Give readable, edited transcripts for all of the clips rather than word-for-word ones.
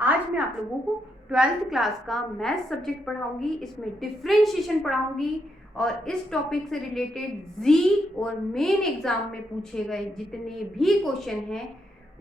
आज मैं आप लोगों को 12th क्लास का मैथ सब्जेक्ट पढ़ाऊंगी। इसमें डिफरेंशिएशन पढ़ाऊंगी और इस टॉपिक से रिलेटेड जी और मेन एग्जाम में पूछे गए जितने भी क्वेश्चन हैं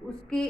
उसके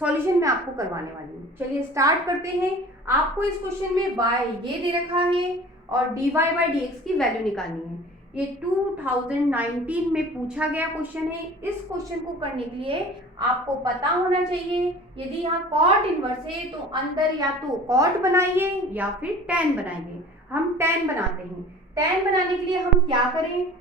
सॉल्यूशन मैं आपको करवाने वाली हूँ। चलिए स्टार्ट करते हैं। आपको इस क्वेश्चन में y ये दे रखा है और dy बाई dx की वैल्यू निकालनी है। ये 2019 में पूछा गया क्वेश्चन है। इस क्वेश्चन को करने के लिए आपको पता होना चाहिए, यदि यहाँ कॉट इनवर्स है तो अंदर या तो कॉट बनाइए या फिर tan बनाइए। हम tan बनाते हैं। tan बनाने के लिए हम क्या करें,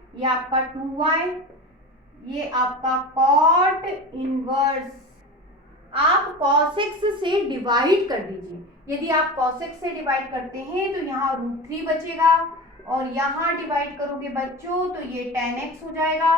ये आपका 2y, ये आपका कॉट इनवर्स आप cos x से डिवाइड कर दीजिए। यदि आप cos x से डिवाइड करते हैं तो यहाँ √3 बचेगा और यहाँ डिवाइड करोगे बच्चों तो ये tan x हो जाएगा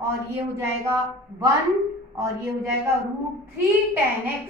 और ये हो जाएगा 1 और ये हो जाएगा √3 tan x।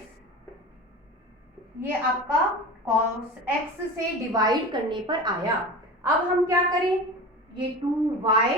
ये आपका cos x से डिवाइड करने पर आया। अब हम क्या करें, ये 2y,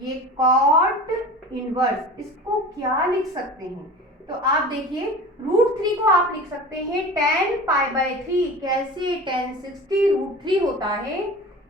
ये cot इनवर्स, इसको क्या लिख सकते हैं, तो आप देखिए √3 को आप लिख सकते हैं tan π/3। कैसे, tan 60 √3 होता है,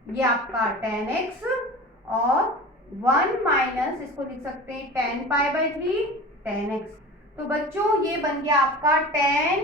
ये आपका tan x और 1 माइनस इसको लिख सकते हैं tan π/3 tan x। तो बच्चों ये बन गया आपका tan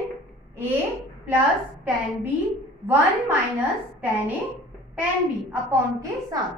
a plus tan b, 1 minus tan a tan b upon के साथ।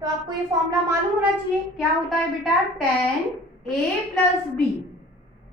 तो आपको ये फॉर्मूला मालूम होना चाहिए, क्या होता है बेटा, tan a प्लस b,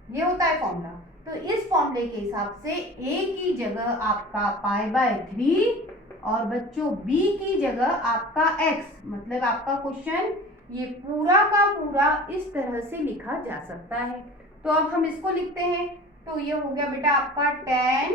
ये होता है फॉर्मूला। तो इस फॉर्मूले के हिसाब से a की जगह आपका π/3 और बच्चों b की जगह आपका x, मतलब आपका क्वेश्चन ये पूरा का पूरा इस तरह से लिखा जा सकता है। तो अब हम इसको लिखते हैं, तो ये हो गया बेटा आपका tan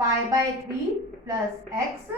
π/3 प्लस x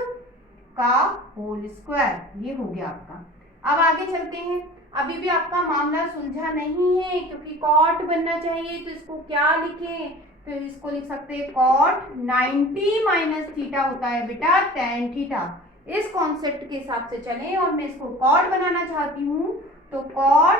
का होल स्क्वायर, ये हो गया आपका। अब आगे चलते हैं। अभी भी आपका मामला सुलझा नहीं है क्योंकि कॉट बनना चाहिए, तो इसको क्या लिखें, तो इसको लिख सकते हैं कॉट 90 माइनस थीटा होता है बेटा tan थीटा। इस कॉन्सेप्ट के हिसाब से चलें और मैं इसको कॉट बनाना चाहती हूँ, तो कॉट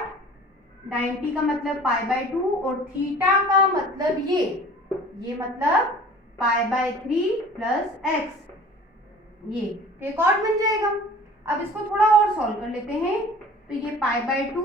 90 का मतलब π/2 और थीटा का मतलब ये मतलब π/3 प्लस x, ये कॉट बन जाएगा। अब इसको थोड़ा और सॉल्व कर लेते हैं, तो ये π/2,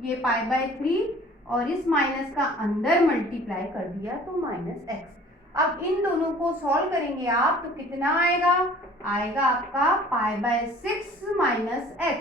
ये π/3 और इस माइनस का अंदर मल्टीप्लाई कर दिया तो -x। अब इन दोनों को सॉल्व करेंगे आप तो कितना आएगा, आएगा आपका π/6 माइनस x।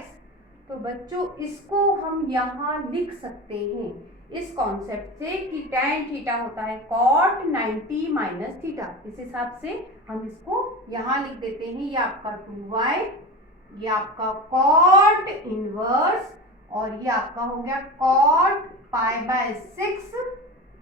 तो बच्चों इसको हम यहाँ लिख सकते हैं इस कॉन्सेप्ट से कि tan थीटा होता है cot 90 माइनस थीटा। इस हिसाब से हम इसको यहाँ लिख देते हैं, ये आपका 2y, ये आपका cot इनवर्स और ये आपका हो गया cot π/6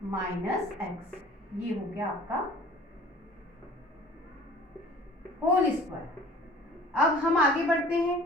माइनस x, ये हो गया आपका होल स्क्वायर। अब हम आगे बढ़ते हैं।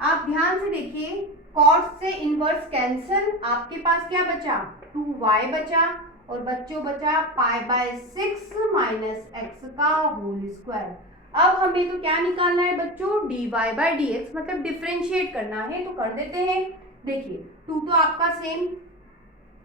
आप ध्यान से देखिए, cot से इनवर्स कैंसिल, आपके पास क्या बचा, 2y बचा और बच्चों बचा π/6 माइनस x का होल स्क्वायर। अब हमें तो क्या निकालना है बच्चों, dy/dx, मतलब डिफरेंशिएट करना है, तो कर देते हैं। देखिए 2 तो आपका सेम,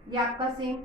ये आपका सेम,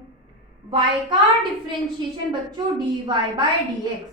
y का डिफरेंशिएशन बच्चों dy/dx।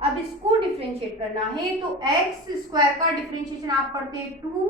अब इसको डिफरेंशिएट करना है तो x स्क्वायर का डिफरेंशिएशन आप पढ़ते हैं 2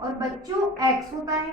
और बच्चों x होता है,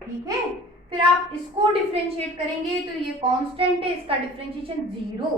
ठीक है। फिर आप इसको डिफरेंशिएट करेंगे तो ये कांस्टेंट है, इसका डिफरेंशिएशन 0,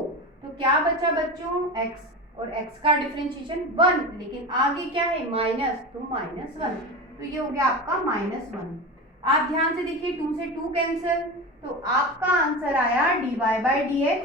तो क्या बचा बच्चों, x और x का डिफरेंशिएशन 1, लेकिन आगे क्या है माइनस, तो -1, तो ये हो गया आपका -1। आप ध्यान से देखिए 2 से 2 कैंसिल, तो आपका आंसर आया dy/dx।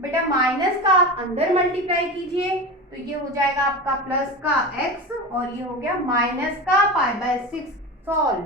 बेटा माइनस का आप अंदर मल्टीप्लाई कीजिए तो ये हो जाएगा आपका प्लस का x और ये हो गया माइनस का π/6। सॉल्व।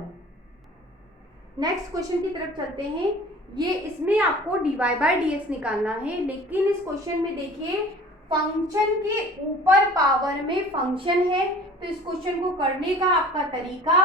नेक्स्ट क्वेश्चन की तरफ चलते हैं। ये इसमें आपको dy/dx निकालना है, लेकिन इस क्वेश्चन में देखिए फंक्शन के ऊपर पावर में फंक्शन है, तो इस क्वेश्चन को करने का आपका तरीका,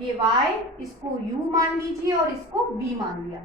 ये y, इसको u मान लीजिए और इसको v मान लिया।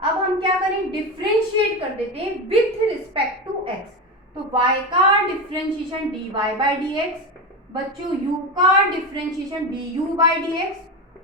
अब हम क्या करें, डिफरेंशिएट कर देते हैं विथ रिस्पेक्ट टू x। तो y का डिफरेंशिएशन dy/dx, बच्चों u का डिफरेंशिएशन du/dx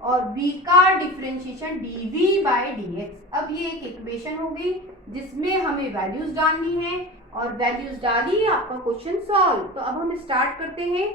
और v का डिफरेंशिएशन dv/dx। अब ये एक इक्वेशन हो गई, जिसमें हमें वैल्यूज डालनी है और वैल्यूज डाली आपका क्वेश्चन सॉल्व। तो अब हम स्टार्ट करते हैं।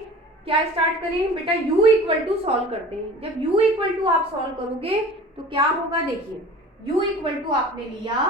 क्या स्टार्ट करें बेटा, u इक्वल टू सॉल्व करते हैं। जब u इक्वल टू आप सॉल्व करोगे तो क्या होगा, देखिए u इक्वल टू आपने लिया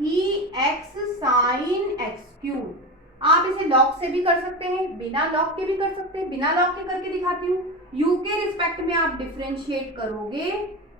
ex साइन एक्स क्यूब। आप इसे लॉग से भी कर सकते हैं, बिना लॉग के भी कर सकते हैं। बिना लॉग के करके दिखाती हूँ। u के रिस्पेक्ट में आप डिफरेंशिएट करोगे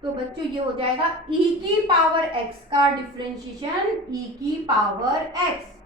तो बच्चों ये हो जाएगा e की पावर x का डिफरेंशिएशन e की पावर x।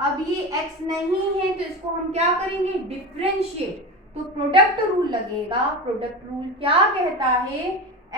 अब ये x नहीं है तो इसको हम क्या करेंगे, डिफरेंशिएट। तो प्रोडक्ट रूल लगेगा। प्रोडक्ट रूल क्या कहता है,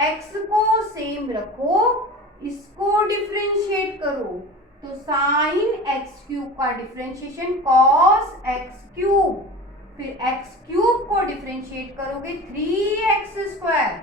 x को सेम रखो, इसको डिफरेंशिएट करो। तो साइन एक्स क्यूब का डिफरेंशिएशन कॉस एक्स क्यूब, फिर एक्स क्यूब को डिफरेंशिएट करोगे 3x स्क्वायर।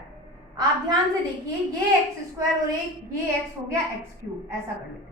आप ध्यान से देखिए, ये एक्स स्क्वायर और एक ये एक्स हो गया एक्स क्यूब, ऐसा कर लेते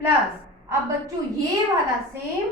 प्लस। अब बच्चों ये वाला सेम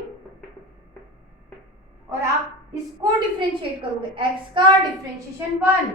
और आप इसको डिफरेंशिएट करोगे, x का डिफरेंशिएशन 1।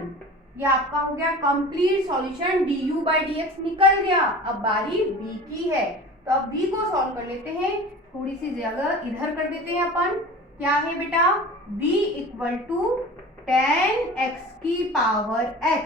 ये आपका हो गया complete solution, du by dx निकल गया। अब बारी v की है, तो अब v को सॉल्व कर लेते हैं। थोड़ी सी जगह इधर कर देते हैं अपन। क्या है बेटा, v equal to tan x की पावर x।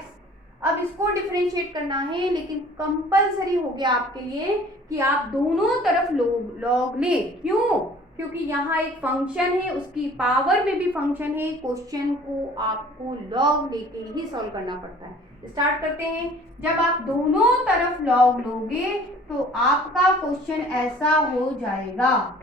अब इसको डिफरेंशिएट करना है, लेकिन कंपलसरी हो गया आपके लिए कि आप दोनों तरफ लॉग लें। क्यों, क्योंकि यहाँ एक फंक्शन है, उसकी पावर में भी फंक्शन है। क्वेश्चन को आपको लॉग लेके ही सॉल्व करना पड़ता है। स्टार्ट करते हैं। जब आप दोनों तरफ लॉग लोगे तो आपका क्वेश्चन ऐसा हो जाएगा,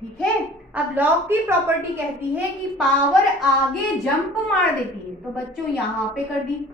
ठीक है। अब लॉग की प्रॉपर्टी कहती है कि पावर आगे जंप मार देती है, तो बच्चों यहाँ पे कर दी।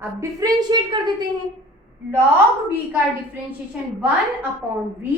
अब डिफरेंशिएट कर देते हैं। log v का डिफरेंशिएशन 1 अपॉन v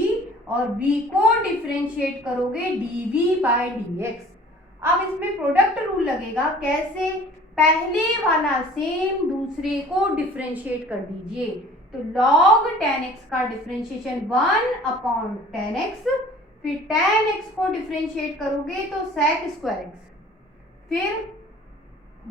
और v को डिफरेंशिएट करोगे dv बाई dx। अब इसमें प्रोडक्ट रूल लगेगा। कैसे, पहले वाला सेम दूसरे को डिफरेंशिएट कर दीजिए। तो log tan x का डिफरेंशिएशन 1 अपॉन tan x, फिर tan x को डिफरेंशिएट करोगे तो sec स्क्वायर x, फिर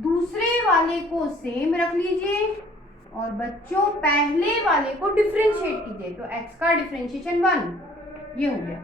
दूसरे वाले को सेम रख लीजिए और बच्चों पहले वाले को डिफरेंशिएट कीजिए। तो x का डिफरेंशिएशन 1 ये हो गया।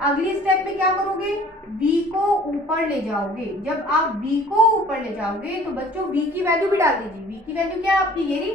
अगली स्टेप में क्या करोगे, v को ऊपर ले जाओगे। जब आप v को ऊपर ले जाओगे तो बच्चों v की वैल्यू भी डाल दीजिए। v की वैल्यू क्या है आपकी, ये रही।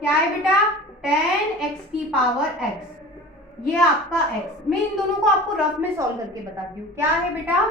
क्या है बेटा, tan x की पावर x। ये आपका x। मैं इन दोनों को आपको रफ में सॉल्व करके बताती हूँ। क्या है बेटा,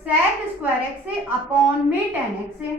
sec स्क्वायर x है अपॉन में tan x है।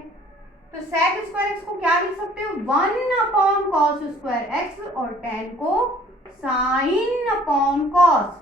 तो sec स्क्वायर x को क्या लिख सकते हो, 1 अपॉन कॉस स्क्वायर x और tan को साइन अपॉन कॉस।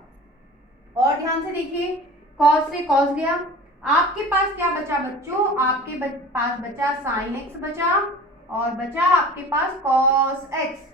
और ध्यान से देखिए, कॉस से कॉस गया। आपके पास क्या बचा बच्चों, आपके पास बचा साइन x बचा और बचा आपके पास कॉस x।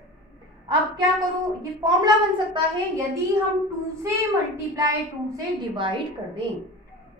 अब क्या करो, ये फॉर्मूला बन सकता है यदि हम 2 से मल्टीप्लाई 2 से डिवाइड कर दें।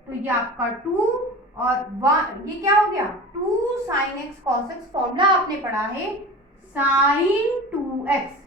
तो ये आपका 2 और 1, ये क्या हो गया 2 sine x cos x. Formula आपने पढ़ा है साइन 2x।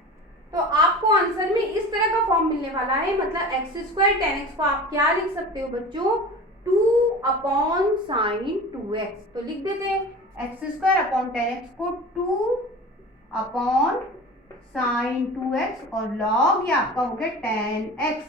तो आपको आंसर में इस तरह का फॉर्म मिलने वाला है। मतलब एक्स स्क्वायर tan x को आप क्या लिख सकते हो बच्चों, 2 अपॉन साइन 2x। तो लिख देते हैं x square upon tan x को 2 अपॉन साइन 2x और लॉग ये आपका हो गया tan x।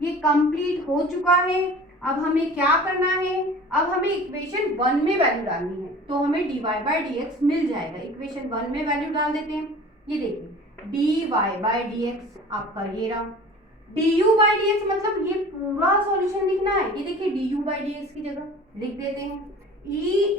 ये कंप्लीट हो चुका है। अब हमें क्या करना है, अब हमें इक्वेशन 1 में वैल्यू डालनी है। तो हमें dy बाई dx मिल जाएगा। इक्वेशन 1 में वैल्यू डाल देते हैं। ये देखिए dy बाई dx आपका ये रहा। du बाई dx मतलब ये पूरा सॉल्यूशन लिखना है। ये देखिए du बाई dx की जगह लिख देते हैं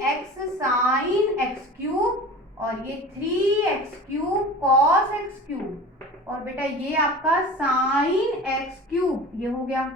ex साइन एक्स क्यूब और ये 3x cube cos x cube और बेटा ये आपका साइन एक्स क्यूब ये हो गया।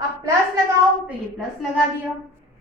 अब प्लस लगाओ तो ये प्लस लगा दिया।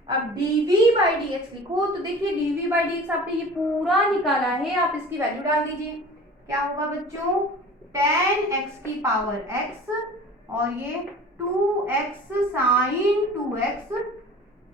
अब dv बाई dx लिखो तो देखिए dv बाई dx आपने ये पूरा निकाला है। आप इसकी वैल्यू डाल दीजिए। क्या होगा बच्चों, tan x की पावर x और ये 2x साइन 2x,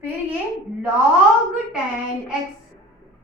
फिर ये log tan x।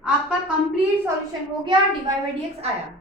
आपका कंप्लीट सॉल्यूशन हो गया, dy बाई dx आया।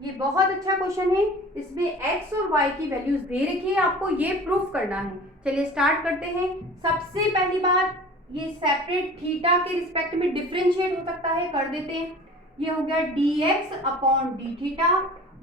ये बहुत अच्छा क्वेश्चन है। इसमें x और y की वैल्यूज दे रखी है, आपको ये प्रूफ करना है। चलिए स्टार्ट करते हैं। सबसे पहली बात, ये सेपरेट थीटा के रिस्पेक्ट में डिफरेंशिएट हो सकता है, कर देते हैं। ये हो गया dx अपॉन डी थीटा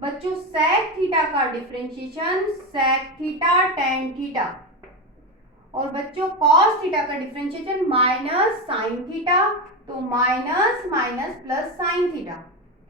बच्चों sec थीटा का differentiation sec theta tan theta, और बच्चों cos थीटा का डिफरेंशिएशन माइनस sin थीटा, तो minus minus plus sin theta.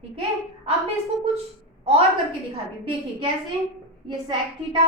ठीक है, अब मैं इसको कुछ और करके दिखाती हूँ। देखिए कैसे, ये sec थीटा,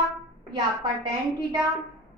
ये आपका tan थीटा,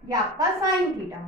ये आपका sin थीटा।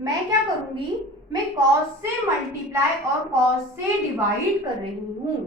मैं क्या करूंगी, मैं cos से मल्टीप्लाई और cos से डिवाइड कर रही हूँ,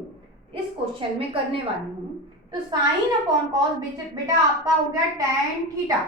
इस क्वेश्चन में करने वाली हूँ। तो sin अपॉन कॉस बेटा आपका हो गया tan थीटा,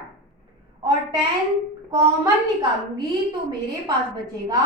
और tan कॉमन निकालूंगी तो मेरे पास बचेगा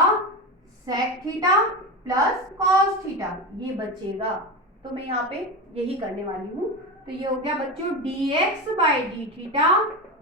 sec theta plus cos theta, ये बचेगा। तो मैं यहाँ पे यही करने वाली हूँ। तो ये हो गया बच्चों dx बाई डी थीटा,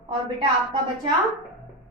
और बेटा आपका बचा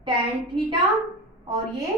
tan थीटा, और ये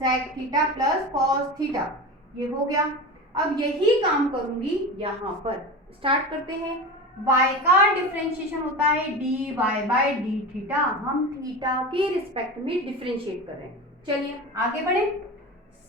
sec theta plus cos theta, ये हो गया। अब यही काम करूंगी यहाँ पर। स्टार्ट करते हैं। y का डिफरेंशिएशन होता है dy बाई डी थीटा, हम थीटा के रिस्पेक्ट में डिफरेंशिएट कर रहे हैं। चलिए आगे बढ़े।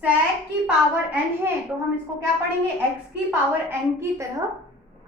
sec की पावर n है तो हम इसको क्या पढ़ेंगे, x की पावर n की तरह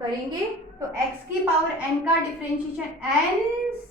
करेंगे। तो x की पावर n का differentiation n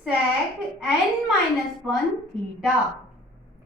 sec n minus 1 theta.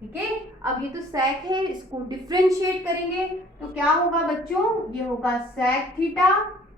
ठीक है, अब ये तो sec है, इसको डिफरेंशिएट करेंगे तो क्या होगा बच्चों, ये होगा sec थीटा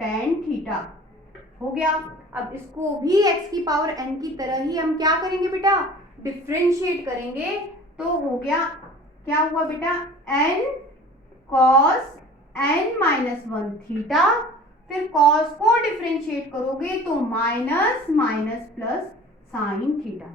tan थीटा, हो गया। अब इसको भी x की पावर n की तरह ही हम क्या करेंगे बेटा, डिफरेंशिएट करेंगे। तो हो गया, क्या हुआ बेटा, n cos n minus 1 theta, फिर cos को डिफरेंशिएट करोगे तो minus minus plus sine theta.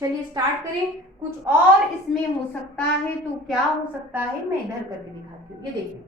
चलिए स्टार्ट करें। कुछ और इसमें हो सकता है, तो क्या हो सकता है मैं इधर करके दिखाती हूँ। ये देखिए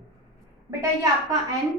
बेटा, ये आपका n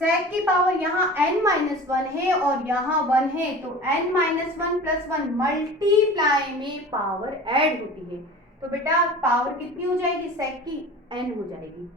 sec की पावर यहाँ n माइनस 1 है और यहाँ 1 है, तो n माइनस 1 प्लस 1 मल्टीप्लाई में पावर ऐड होती है। तो बेटा पावर कितनी हो जाएगी, sec की n हो जाएगी।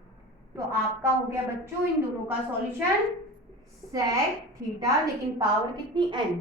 तो आपका हो गया बच्चों इन दोनों का सॉल्यूशन sec थीटा, लेकिन पावर कितनी n,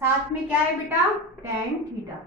साथ में क्या है बेटा tan थीटा।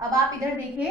अब आप इधर देखिए,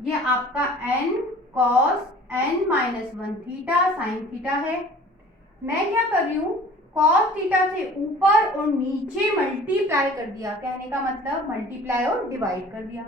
ये आपका n cos n minus 1 theta sin theta है। मैं क्या कर रही हूँ, cos थीटा से ऊपर और नीचे मल्टीप्लाई कर दिया, कहने का मतलब मल्टीप्लाई और डिवाइड कर दिया।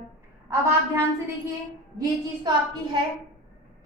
अब आप ध्यान से देखिए, ये चीज तो आपकी है,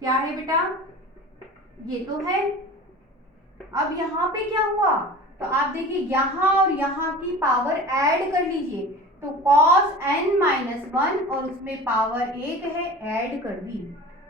क्या है बेटा, ये तो है। अब यहाँ पे क्या हुआ, तो आप देखिए यहाँ और यहाँ की पावर ऐड कर लीजिए, तो cos n माइनस 1 और उसमें पावर 1 है, ऐड कर दी।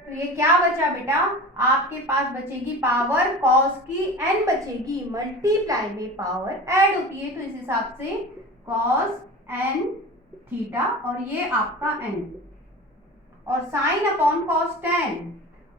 तो ये क्या बचा बेटा, आपके पास बचेगी पावर cos की n बचेगी, मल्टीप्लाई में पावर ऐड होती है, तो इस हिसाब से cos n थीटा, और ये आपका n, और साइन अपॉन cos tan।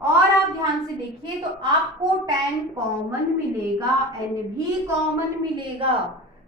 और आप ध्यान से देखिए तो आपको tan कॉमन मिलेगा, n भी कॉमन मिलेगा।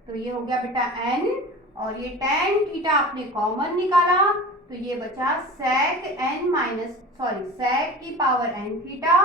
तो ये हो गया बेटा n, और ये tan थीटा आपने कॉमन निकाला, तो ये बचा sec n माइनस sec की पावर n थीटा,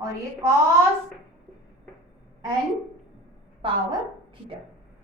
और ये cos n पावर थीटा।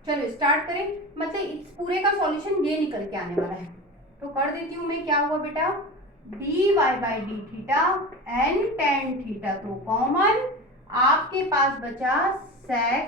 चलो स्टार्ट करें, मतलब इस पूरे का सॉल्यूशन ये निकल के आने वाला है। तो कर देती हूँ मैं, क्या हुआ बेटा, dy by D theta n tan theta तो कॉमन, आपके पास बचा sec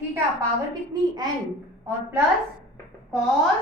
थीटा पावर कितनी n, और प्लस cos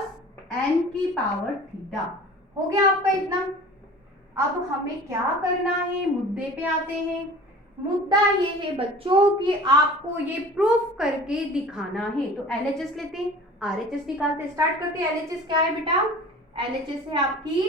n की पावर थीटा। हो गया आपका इतना। अब हमें क्या करना है, मुद्दे पे आते हैं। मुद्दा ये है बच्चों कि आपको ये प्रूफ करके दिखाना है। तो LHS लेते हैं, RHS निकालते, स्टार्ट करते हैं। LHS क्या है बेटा, LHS है आपकी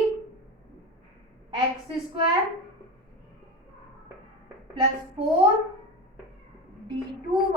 x square plus 4 dy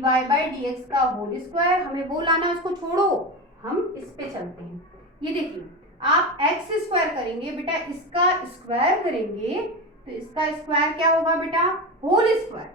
by dx का होल स्क्वायर। हमें वो लाना है, उसको छोड़ो, हम इस पे चलते हैं। ये देखिए, आप x स्क्वायर करेंगे बेटा, इसका स्क्वायर करेंगे तो इसका स्क्वायर क्या होगा बेटा, होल स्क्वायर।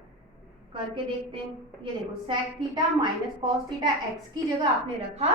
करके देखते हैं। ये देखो sec theta minus cos theta, x की जगह आपने रखा,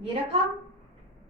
ये रखा,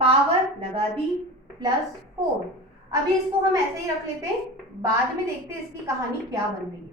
पावर लगा दी, प्लस 4। अभी इसको हम ऐसे ही रख लेते हैं, बाद में देखते हैं इसकी कहानी क्या बन रही है।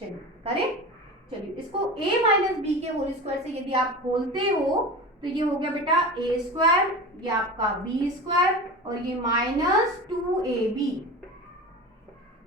चलिए करें। चलिए इसको a माइनस बी के होल स्क्वायर से यदि आप खोलते हो तो ये हो गया बेटा a स्क्वायर, ये आपका b स्क्वायर, और ये माइनस 2ab,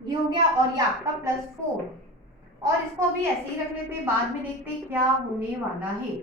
ये हो गया, और ये आपका प्लस 4। और इसको अभी ऐसे ही रख लेते हैं, बाद में देखते हैं क्या होने वाला है।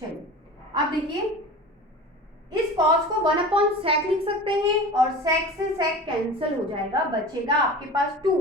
चलिए अब देखिए, इस कॉस को 1/sec लिख सकते हैं और sec से sec कैंसिल हो जाएगा, बचेगा आपके पास 2।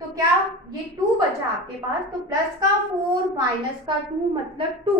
तो क्या ये 2 बचा आपके पास, तो प्लस का 4 माइनस का 2 मतलब 2।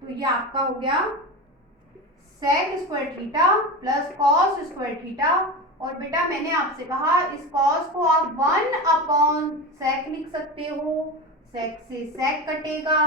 तो ये आपका हो गया sec square theta plus cos square theta. और बेटा मैंने आपसे कहा इस cos को आप 1/sec लिख सकते हो, sec से sec कटेगा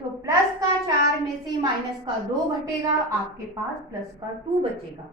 तो प्लस का 4 में से माइनस का 2 घटेगा, आपके पास प्लस का 2 बचेगा।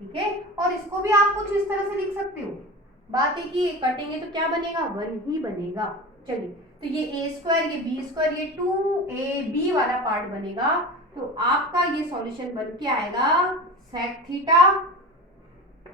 ठीक है, और इसको भी आप कुछ इस तरह से लिख सकते हो। बात है कि कटेंगे तो क्या बनेगा, 1 ही बनेगा। चलिए, तो ये a स्क्वायर, ये b स्क्वायर, ये 2ab वाला पार्ट बनेगा। तो आपका ये सॉल्यूशन बन के आएगा sec theta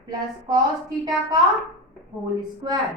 plus cos theta का होल स्क्वायर।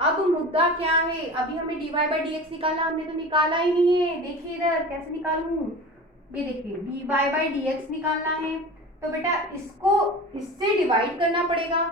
अब मुद्दा क्या है, अभी हमें dy बाई dx निकालना, हमने तो निकाला ही नहीं है। देखिए इधर कैसे निकालूं, ये देखिए dy बाई dx निकालना है, तो बेटा इसको इससे डिवाइड करना पड़ेगा।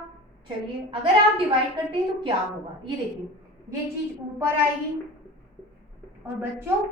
चलिए अगर आप डिवाइड करते हैं तो क्या होगा, ये देखिए ये चीज ऊपर आएगी और बच्चों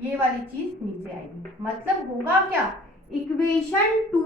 ये वाली चीज नीचे आएगी। मतलब होगा क्या, इक्वेशन 2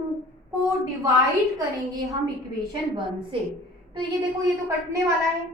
को डिवाइड करेंगे हम इक्वेशन 1 से, तो ये देखो ये तो कटने वाला है।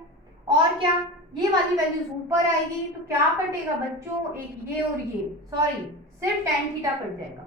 और क्या, ये वाली वैल्यूज ऊपर आएगी तो क्या कटेगा बच्चों, एक ये और ये, सॉरी सिर्फ tan थीटा कट जाएगा।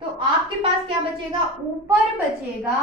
तो आपके पास क्या बचेगा, ऊपर बचेगा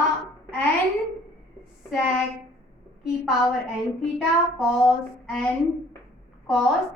n sec की power n theta cos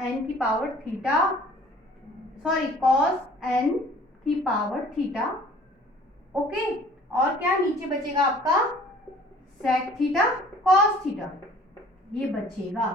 n की power theta, sorry cos n की पावर थीटा। ओके, और क्या नीचे बचेगा आपका sec थीटा cos थीटा, ये बचेगा।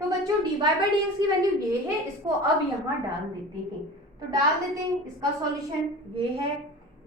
तो बच्चों dy बाई dx की वैल्यू ये है, इसको अब यहाँ डाल देते हैं। तो डाल देते हैं, इसका सॉल्यूशन ये है,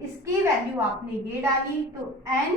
इसकी वैल्यू आपने ये डाली तो n,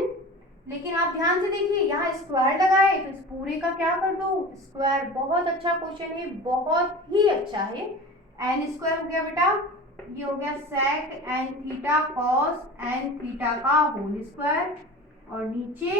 लेकिन आप ध्यान से देखिए यहाँ स्क्वायर लगा है तो इस पूरे का क्या कर दो स्क्वायर। बहुत अच्छा क्वेश्चन है, बहुत ही अच्छा है। n स्क्वायर हो गया बेटा, ये हो गया sec n theta cos n theta का होल स्क्वायर, और नीचे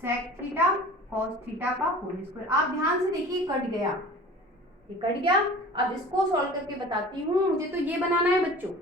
sec थीटा cos थीटा का होल स्क्वायर। आप ध्यान से देखिए कट गया, ये कट गया। अब इसको सॉल्व करके बताती हूँ, मुझे तो ये बनाना है बच्चों,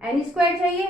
n स्क्वायर चाहिए,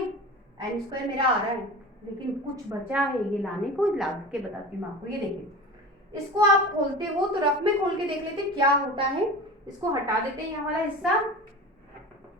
n स्क्वायर मेरा आ रहा है लेकिन कुछ बचा है, ये लाने को ला के बताती हूँ आपको। ये देखिए इसको आप खोलते हो तो रफ में खोल के देख लेते क्या होता है। इसको हटा देते हैं यहाँ वाला हिस्सा,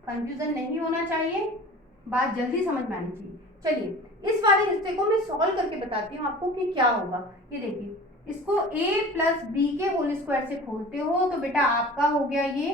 कंफ्यूजन नहीं होना चाहिए, बात जल्दी समझ में आनी चाहिए। चलिए इस वाले हिस्से को मैं सॉल्व करके बताती हूँ आपको कि क्या होगा। ये देखिए इसको a प्लस बी के होल स्क्वायर से खोलते हो तो बेटा आपका हो गया ये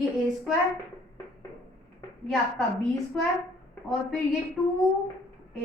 a स्क्वायर, ये आपका b स्क्वायर, और फिर ये 2ab,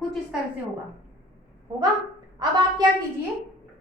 कुछ इस तरह से होगा। अब आप क्या कीजिए,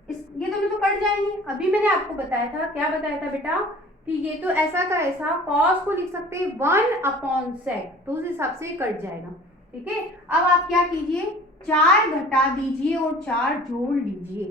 ये दोनों तो कट जाएंगे। अभी मैंने आपको बताया था, क्या बताया था बेटा, कि ये तो ऐसा का ऐसा cos को लिख सकते हैं 1/sec, तो उस हिसाब से कट जाएगा। ठीक है, अब आप क्या कीजिए, 4 घटा दीजिए और 4 जोड़ लीजिए,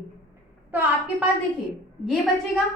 तो आपके पास देखिए ये बचेगा,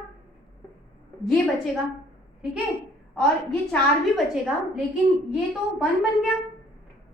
ये बचेगा, ठीक है, और ये 4 भी बचेगा, लेकिन ये तो 1 बन गया,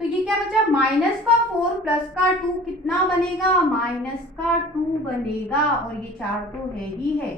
तो ये क्या बचा, माइनस का 4 प्लस का 2 कितना बनेगा, माइनस का 2 बनेगा, और ये 4 तो है ही है।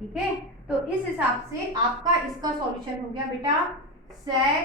ठीक है, तो इस हिसाब से आपका इसका सॉल्यूशन हो गया बेटा sec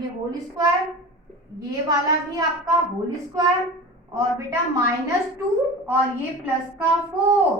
ये होल स्क्वायर, ये वाला भी आपका होल स्क्वायर, और बेटा -2 और ये प्लस का 4।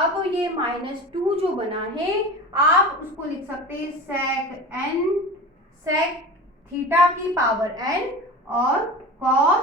अब ये -2 जो बना है आप उसको लिख सकते हैं sec थीटा की पावर n और cos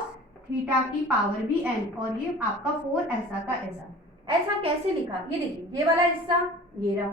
थीटा की पावर भी n, और ये आपका 4 ऐसा का ऐसा। ऐसा कैसे लिखा, ये देखिए ये वाला हिस्सा ये रहा,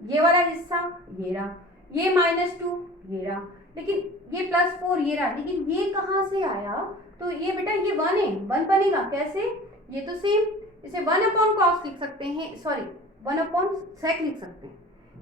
ये वाला हिस्सा ये रहा, ये -2 ये रहा, लेकिन ये +4 ये रहा, लेकिन ये कहाँ से आया, तो ये बेटा ये 1 है, 1 बनेगा कैसे, ये तो सेम, इसे 1/cos लिख सकते हैं, सॉरी 1/sec लिख सकते हैं,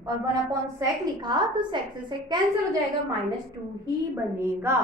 और 1/sec लिखा तो sec से sec कैंसिल हो जाएगा, -2 ही बनेगा।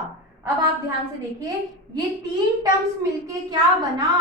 अब आप ध्यान से देखिए ये 3 टर्म्स मिलके क्या बना,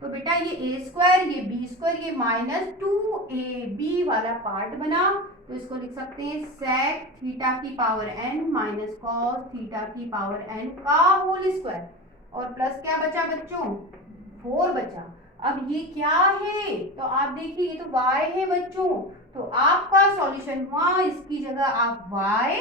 तो बेटा ये a स्क्वायर, ये b स्क्वायर, ये -2ab वाला पार्ट बना, तो इसको लिख सकते हैं sec थीटा की power n minus cos theta की पावर n का होल स्क्वायर, और प्लस क्या बचा बच्चों 4 बचा। अब ये क्या है, तो आप देखिए ये तो y है बच्चों, तो आपका सॉल्यूशन हुआ, इसकी जगह आप y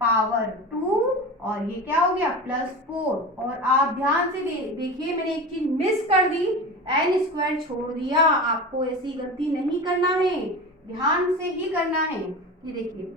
पावर 2 और ये क्या हो गया +4। और आप ध्यान से देखिए मैंने एक चीज मिस कर दी, n² छोड़ दिया। आपको ऐसी गलती नहीं करना है, ध्यान से ही करना है। ये देखिए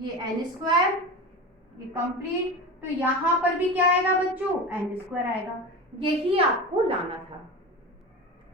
ये n², ये कंप्लीट, तो यहाँ पर भी क्या आएगा बच्चों n² आएगा, यही आपको लाना था।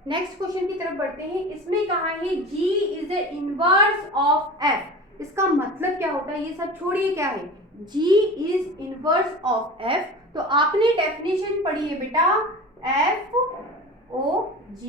नेक्स्ट क्वेश्चन की तरफ बढ़ते हैं। इसमें कहा है g is the inverse of f। इसका मतलब क्या होता है, ये सब छोड़िए, क्या है g is inverse of f। तो आपने डेफिनेशन पढ़ी है बेटा, f o g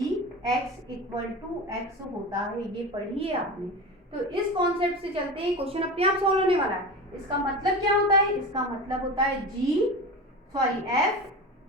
x equal to x होता है, ये पढ़ी है आपने। तो इस कॉन्सेप्ट से चलते हैं, क्वेश्चन अपने आप सॉल्व होने वाला है। इसका मतलब क्या होता है, इसका मतलब होता है f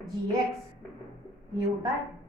gx, ये होता है।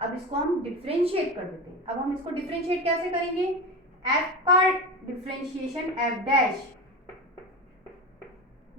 अब इसको हम डिफरेंशिएट कर देते हैं। अब हम इसको डिफरेंशिएट कैसे करेंगे, f का डिफरेंशिएशन f डैश,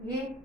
ये,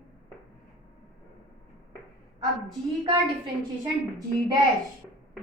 अब g का डिफरेंशिएशन g डैश,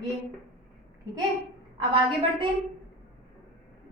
ये, ठीक है। अब आगे बढ़ते हैं,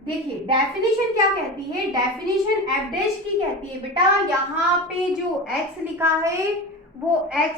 देखिए डेफिनेशन क्या कहती है, डेफिनेशन f डैश की कहती है बेटा, यहाँ पे जो x लिखा है वो x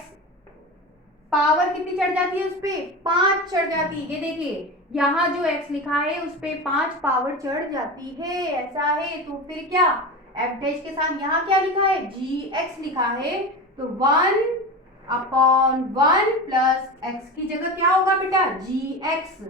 पावर कितनी चढ़ जाती है, उस पे 5 चढ़ जाती है। ये देखिए यहाँ जो x लिखा है उस पे 5 पावर चढ़ जाती है, ऐसा है। तो फिर क्या f डैश के साथ यहाँ क्या लिखा है, gx लिखा है, तो 1/1 प्लस x की जगह क्या होगा बेटा gx,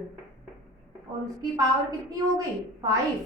और उसकी पावर कितनी हो गई 5,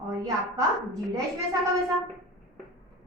और ये आपका g डैश वैसा का वैसा।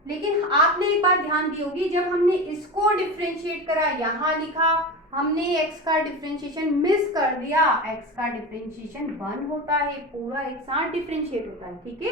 लेकिन आपने एक बात ध्यान दी होगी, जब हमने इसको डिफरेंशिएट करा, यहाँ लिखा, हमने x का डिफरेंशिएशन मिस कर दिया। x का डिफरेंशिएशन 1 होता है, पूरा एक साथ डिफरेंशिएट होता है, ठीक है।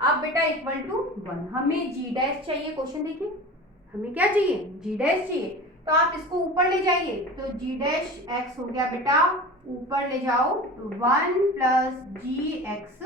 अब बेटा इक्वल टू 1, हमें g डैश चाहिए। क्वेश्चन देखिए, हमें क्या चाहिए, g डैश चाहिए। तो आप इसको ऊपर ले जाइए, तो g डैश x हो गया बेटा, ऊपर ले जाओ तो 1 प्लस gx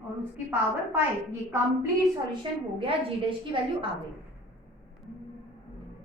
और उसकी पावर 5, ये कंप्लीट सॉल्यूशन हो गया, g डैश की वैल्यू आ गई।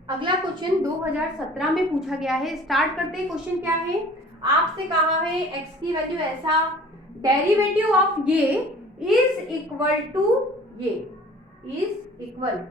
अगला क्वेश्चन 2017 में पूछा गया है, स्टार्ट करते हैं। क्वेश्चन क्या है, आपसे कहा है x की वैल्यू ऐसा, डेरिवेटिव ऑफ ये इज इक्वल टू, ये इज इक्वल,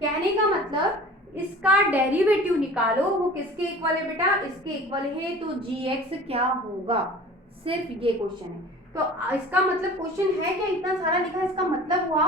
कहने का मतलब इसका डेरिवेटिव निकालो, वो किसके इक्वल है बेटा, इसके इक्वल है, तो gx क्या होगा, सिर्फ ये क्वेश्चन है। तो इसका मतलब क्वेश्चन है क्या, इतना सारा लिखा है, इसका मतलब हुआ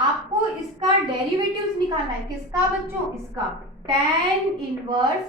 आपको इसका डेरिवेटिव्स निकालना है। किसका बच्चों, इसका tan inverse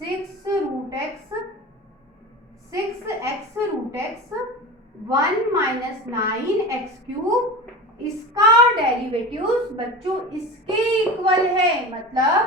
6x root x 1 minus 9x³, इसका डेरिवेटिव्स बच्चों इसके इक्वल है, मतलब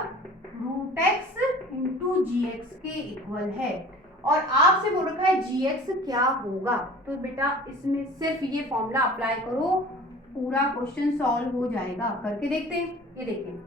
√x इंटू gx के इक्वल है। और आपसे बोल रखा है gx क्या होगा, तो बेटा इसमें सिर्फ ये फॉर्मूला अप्लाई करो, पूरा क्वेश्चन सॉल्व हो जाएगा। करके देखते हैं, ये देखिए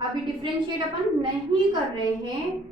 अभी डिफरेंशिएट अपन नहीं कर रहे हैं,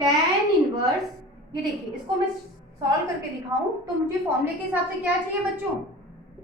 tan इनवर्स, ये देखिए इसको मैं सॉल्व करके दिखाऊं तो मुझे फॉर्मूले के हिसाब से क्या चाहिए बच्चों,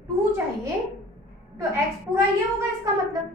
2 चाहिए, तो x पूरा ये होगा, इसका मतलब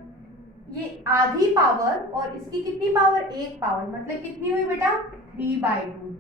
ये आधी पावर और इसकी कितनी पावर, 1 पावर, मतलब कितनी हुई बेटा 3/2,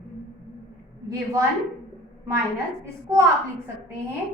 ये 1 माइनस, इसको आप लिख सकते हैं,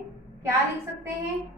क्या लिख सकते हैं,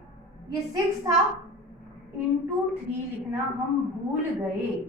ये 6 था, इंटू 3 लिखना हम भूल गए,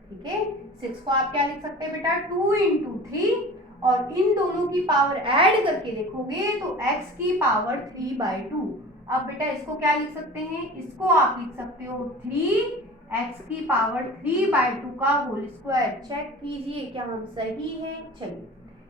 ठीक है। 6 को आप क्या लिख सकते हैं बेटा 2 इंटू 3, और इन दोनों की पावर ऐड करके देखोगे तो x की पावर 3/2। अब बेटा इसको क्या लिख सकते हैं, इसको आप लिख सकते हो 3x की पावर 3/2 का होल स्क्वायर। चेक कीजिए क्या हम सही है, चलिए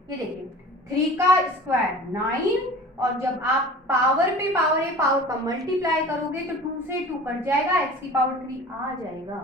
ये देखिए 3 का स्क्वायर 9, और जब आप पावर पे पावर है, पावर का मल्टीप्लाई करोगे तो 2 से 2 कट जाएगा, x की पावर 3 आ जाएगा,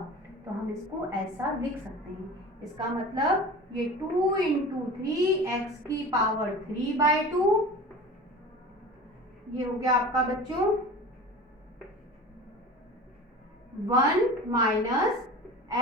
तो हम इसको ऐसा लिख सकते हैं। इसका मतलब ये 2 इंटू 3 x की पावर 3/2, ये हो गया आपका बच्चों 1 माइनस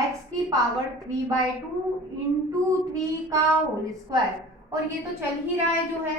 x की पावर 3/2 इंटू 3 का होल स्क्वायर, और ये तो चल ही रहा है जो है।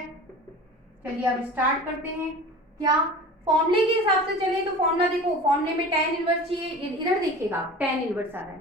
चलिए अब स्टार्ट करते हैं, क्या फॉर्मूले के हिसाब से चले, तो फॉर्मूला देखो, फॉर्मूले में tan इनवर्स चाहिए, इधर देखिएगा tan इनवर्स आ रहा है,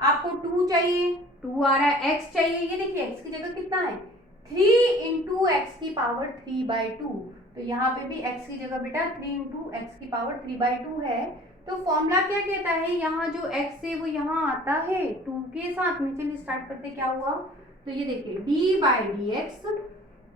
आपको 2 चाहिए, 2 आ रहा है, x चाहिए, ये देखिए x की जगह कितना है 3 इंटू एक्स की पावर 3/2, तो यहाँ पे भी x की जगह बेटा 3 इंटू एक्स की पावर 3/2 है। तो फॉर्मूला क्या कहता है, यहाँ जो x है वो यहाँ आता है 2 के साथ में। चलिए स्टार्ट करते क्या हुआ, तो ये देखिए d/dx,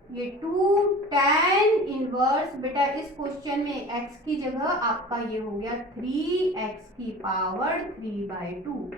ये 2 tan इनवर्स, बेटा इस क्वेश्चन में x की जगह आपका ये हो गया 3x की पावर 3/2।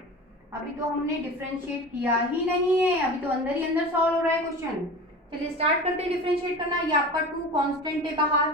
अभी तो हमने डिफरेंशिएट किया ही नहीं है, अभी तो अंदर ही अंदर सॉल्व हो रहा है क्वेश्चन। चलिए स्टार्ट करते हैं डिफरेंशिएट करना। ये आपका 2 कांस्टेंट है बाहर,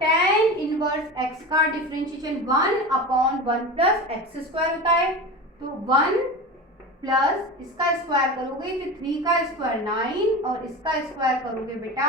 tan इनवर्स x का डिफरेंशिएशन 1/1 प्लस एक्स स्क्वायर होता है, तो 1 प्लस इसका स्क्वायर करोगे फिर 3 का स्क्वायर 9 और इसका स्क्वायर करोगे बेटा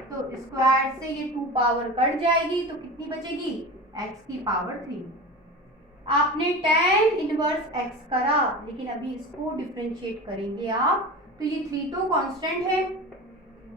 तो स्क्वायर से ये 2 पावर कट जाएगी, तो कितनी बचेगी x की पावर 3। आपने tan इनवर्स x करा, लेकिन अभी इसको डिफरेंशिएट करेंगे आप, तो ये 3 तो कांस्टेंट है,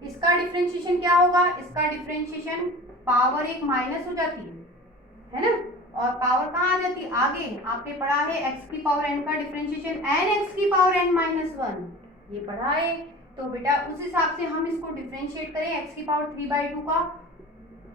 इसका डिफरेंशिएशन क्या होगा, इसका डिफरेंशिएशन पावर एक माइनस हो जाती है ना, और पावर कहाँ आ जाती है आगे, आपने पढ़ा है x की पावर n का डिफरेंशिएशन n x की पावर n माइनस 1, ये पढ़ा है। तो बेटा उस हिसाब से हम इसको डिफरेंशिएट करें, x की पावर 3/2 का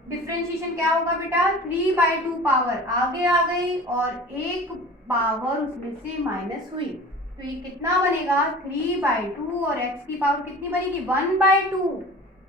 डिफरेंशिएशन क्या होगा बेटा 3/2 पावर आगे आ गई और एक पावर उसमें से माइनस हुई, तो ये कितना बनेगा 3/2 और x की पावर कितनी बनेगी 1/2,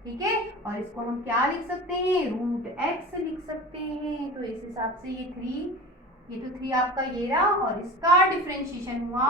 ठीक है। और इसको हम क्या लिख सकते हैं √x लिख सकते हैं, तो इस हिसाब से ये 3, ये तो 3 आपका ये रहा और इसका डिफरेंशिएशन हुआ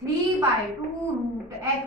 3/2 √x।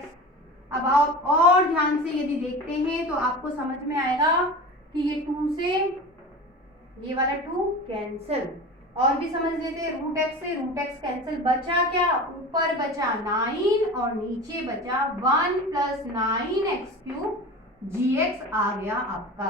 अब आप और ध्यान से यदि देखते हैं तो आपको समझ में आएगा कि ये 2 से ये वाला 2 कैंसिल, और भी समझ लेते हैं √x से √x कैंसिल, बचा क्या ऊपर बचा 9 और नीचे बचा 1 प्लस 9x³ gx आ गया आपका।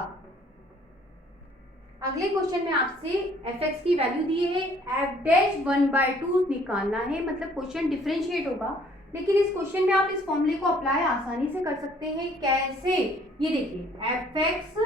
अगले क्वेश्चन में आपसे fx की वैल्यू दी है, f' 1/2 निकालना है, मतलब क्वेश्चन डिफरेंशिएट होगा, लेकिन इस क्वेश्चन में आप इस फॉर्मूले को अप्लाई आसानी से कर सकते हैं। कैसे, ये देखिए fx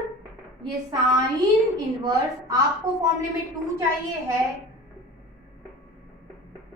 ये साइन इनवर्स, आपको फॉर्मूले में 2 चाहिए है,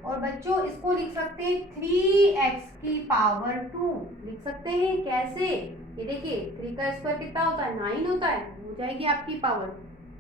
और बच्चों इसको लिख सकते हैं 3x की पावर 2 लिख सकते हैं। कैसे, ये देखिए 3 का स्क्वायर कितना होता है 9 होता है, हो जाएगी आपकी पावर,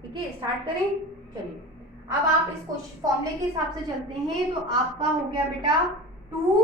ठीक है। स्टार्ट करें, चलिए अब आप इस फॉर्मूले के हिसाब से चलते हैं, तो आपका हो गया बेटा 2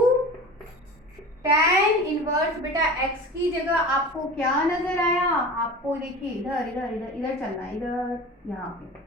tan इनवर्स, बेटा x की जगह आपको क्या नजर आया, आपको देखिए इधर इधर इधर इधर चलना है, इधर यहाँ पे,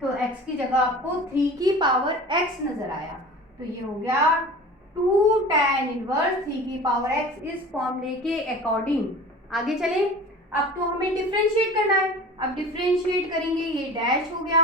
तो x की जगह आपको 3 की पावर x नजर आया, तो ये हो गया 2 tan इनवर्स 3 की पावर x इस फॉर्मूले के अकॉर्डिंग। आगे चले, अब तो हमें डिफरेंशिएट करना है, अब डिफरेंशिएट करेंगे, ये डैश हो गया,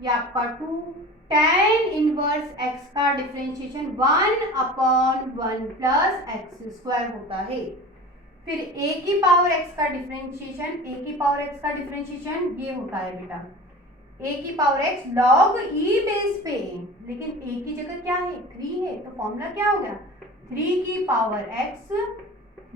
ये आपका 2 tan इनवर्स x का डिफरेंशिएशन 1/1 प्लस x² होता है, फिर a की पावर x का डिफरेंशिएशन, a की पावर x का डिफरेंशिएशन ये होता है बेटा a की power x log e base पे, लेकिन a की जगह क्या है 3 है, तो फॉर्मूला क्या हो गया 3 की power x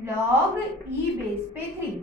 log e base पे 3।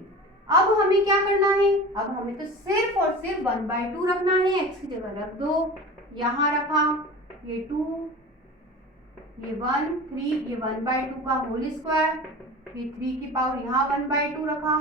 अब हमें क्या करना है, अब हमें तो सिर्फ और सिर्फ 1/2 रखना है, x की जगह रख दो, यहाँ रखा, ये 2, ये 1, 3, ये 1/2 का होल स्क्वायर, ये 3 की पावर यहाँ 1/2 रखा,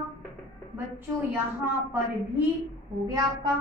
बच्चों यहाँ पर भी हो गया आपका,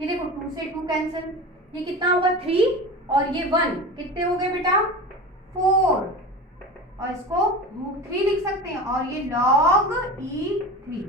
ये देखो 2 से 2 कैंसिल, ये कितना होगा 3 और ये 1 कितने हो गए बेटा 4, और इसको √3 लिख सकते हैं, और ये log e3,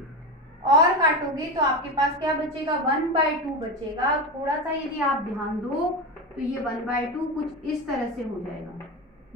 और काटोगे तो आपके पास क्या बचेगा 1/2 बचेगा। थोड़ा सा यदि आप ध्यान दो तो ये 1/2 कुछ इस तरह से हो जाएगा,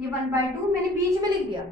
ये 1/2 मैंने बीच में लिख दिया,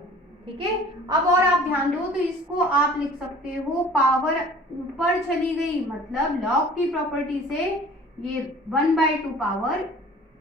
ठीक है। अब और आप ध्यान दो तो इसको आप लिख सकते हो पावर ऊपर चली गई, मतलब लॉग की प्रॉपर्टी से ये 1/2 पावर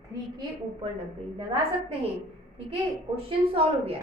3 के ऊपर लग गई, लगा सकते हैं, ठीक है। क्वेश्चन सॉल्व हो गया।